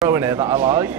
in here that I like.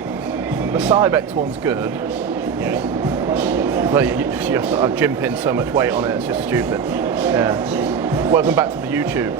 The Cybex one's good. Yeah. But you have to gym pin so much weight on it, it's just stupid. Yeah. Welcome back to the YouTube.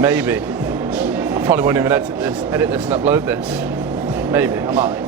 Maybe. I probably won't even edit this and upload this. Maybe, I might.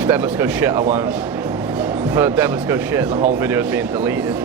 If Deadlifts go shit, I won't. If Deadlifts go shit, the whole video is being deleted.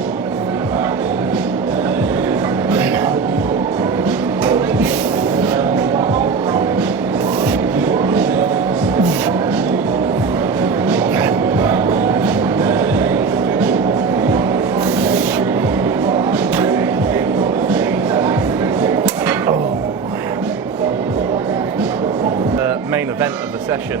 Main event of the session,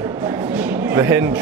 the Hinge.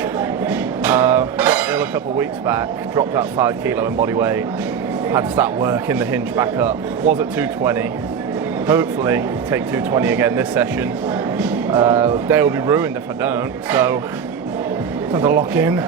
Got ill a couple of weeks back, dropped out 5 kilo in body weight, had to start working the Hinge back up. Was at 220, hopefully take 220 again this session. The day will be ruined if I don't, so time to lock in.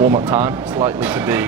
Warm-up time is likely to be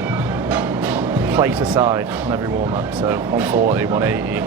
plate aside on every warm-up, so 140, 180,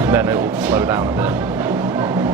and then it will slow down a bit,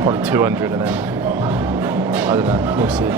probably 200, and then, I don't know, we'll see.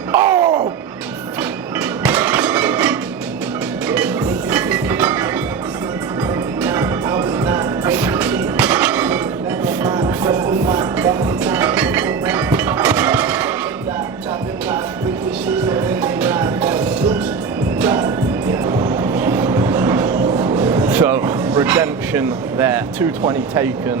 So, redemption there, 220 taken,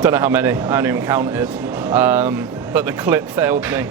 don't know how many, I haven't even counted, but the clip failed me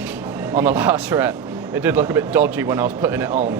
on the last rep. It did look a bit dodgy when I was putting it on,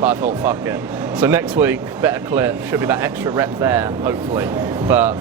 but I thought fuck it. So next week, better clip, should be that extra rep there, hopefully, but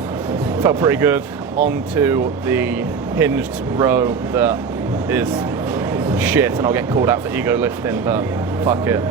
felt pretty good. On to the hinged row that is shit, and I'll get called out for ego lifting, but fuck it.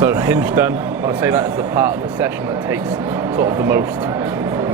So Hinge done. I say that is the part of the session that takes sort of the most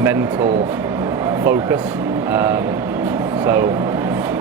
mental focus. So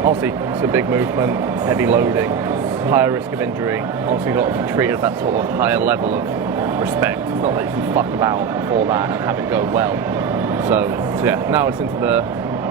obviously it's a big movement, heavy loading, higher risk of injury. Obviously you've got to be treated at that sort of higher level of respect. It's not that you can fuck about before that and have it go well. So yeah, now it's into the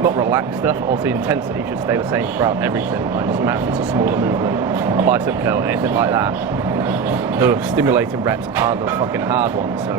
not relaxed stuff, also the intensity should stay the same throughout everything. Like, it doesn't matter if it's a smaller movement, a bicep curl, anything like that. The stimulating reps are the fucking hard ones, so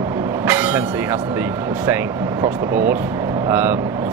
intensity has to be the same across the board.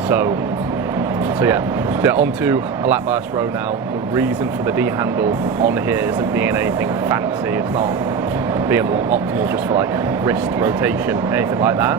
So yeah, onto a lat bias row now. The reason for the D handle on here isn't being anything fancy. It's not being optimal just for like wrist rotation, anything like that.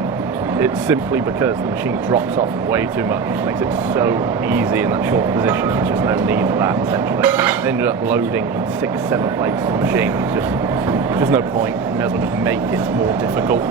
It's simply because the machine drops off way too much. It makes it so easy in that short position, and there's just no need for that, essentially. I ended up loading 6-7 plates on the machine. It's just no point. You may as well just make it more difficult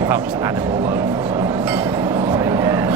without just adding more load. So yeah.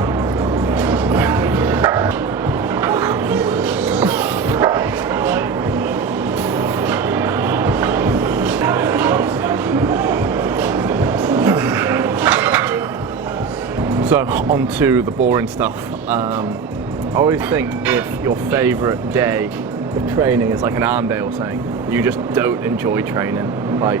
So onto the boring stuff. I always think if your favourite day of training is like an arm day or something, you just don't enjoy training. Like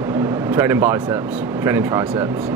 training biceps, training triceps,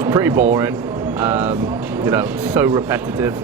it's pretty boring. You know, so repetitive.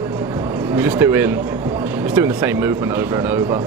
You're just doing the same movement over and over.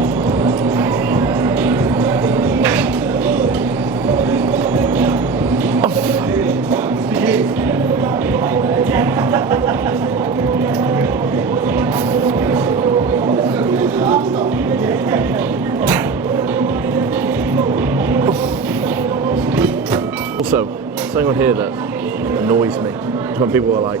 Also, something on here that annoys me is when people are like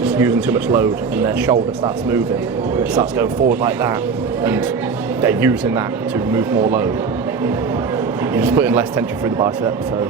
just using too much load and their shoulder starts moving and it starts going forward like that, and they're using that to move more load. You're just putting less tension through the bicep, so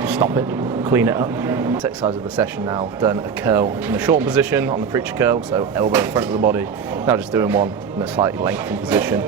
just stop it, clean it up. This exercise of the session now, done a curl in a short position on the preacher curl, so elbow in front of the body. Now just doing one in a slightly lengthened position.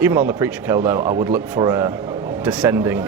Even on the preacher curl though, I would look for a descending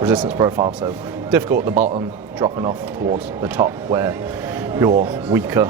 resistance profile, so difficult at the bottom, dropping off towards the top where you're weaker.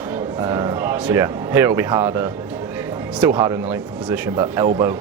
So yeah, here it'll be harder, still harder in the lengthened position, but elbow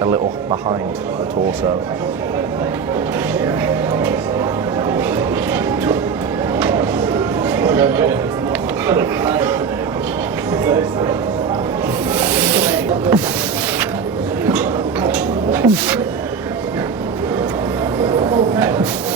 a little behind the torso.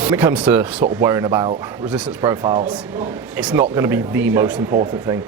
When it comes to sort of worrying about resistance profiles, it's not going to be the most important thing.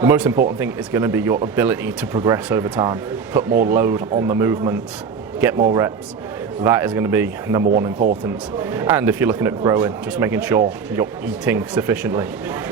The most important thing is going to be your ability to progress over time, put more load on the movement, get more reps. That is going to be number one importance. And if you're looking at growing, just making sure you're eating sufficiently.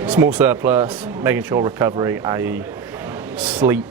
Small surplus, making sure recovery, i.e. sleep,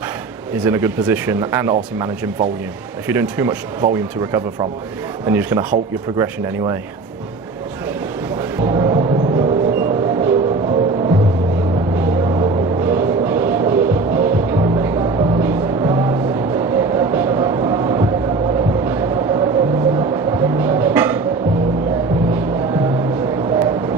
is in a good position, and also managing volume. If you're doing too much volume to recover from, then you're just going to halt your progression anyway.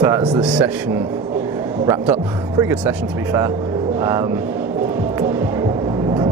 So that's the session wrapped up. Pretty good session, to be fair.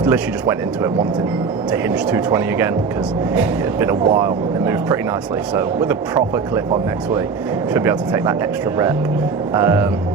Literally just went into it wanting to hinge 220 again because it had been a while. It moved pretty nicely. So with a proper clip on next week, should be able to take that extra rep.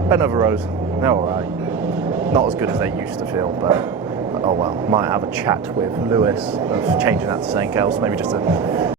Bent over rows, they're all right. Not as good as they used to feel, but oh well, might have a chat with Lewis of changing that to something else, maybe just a